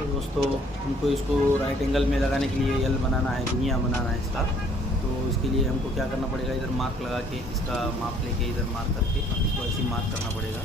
तो दोस्तों हमको इसको राइट एंगल में लगाने के लिए एल बनाना है, गुनिया बनाना है इसका। तो इसके लिए हमको क्या करना पड़ेगा, इधर मार्क लगा के इसका माप लेके इधर मार्क करके इसको ऐसे मार्क करना पड़ेगा।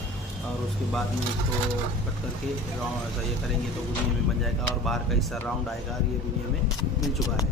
और उसके बाद में इसको कट करके राउंड ऐसा ये करेंगे तो गुनिया में बन जाएगा और बाहर का हिस्सा राउंड आएगा। ये गुनिया में मिल चुका है,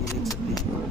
ये देख सकते हैं।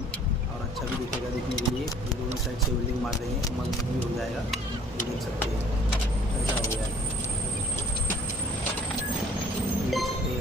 और अच्छा भी दिखेगा दिखने के लिए। ये दोनों साइड से वेल्डिंग मार देंगे, मजबूत भी हो जाएगा। ये देख सकते हैं ऐसा हो गया है।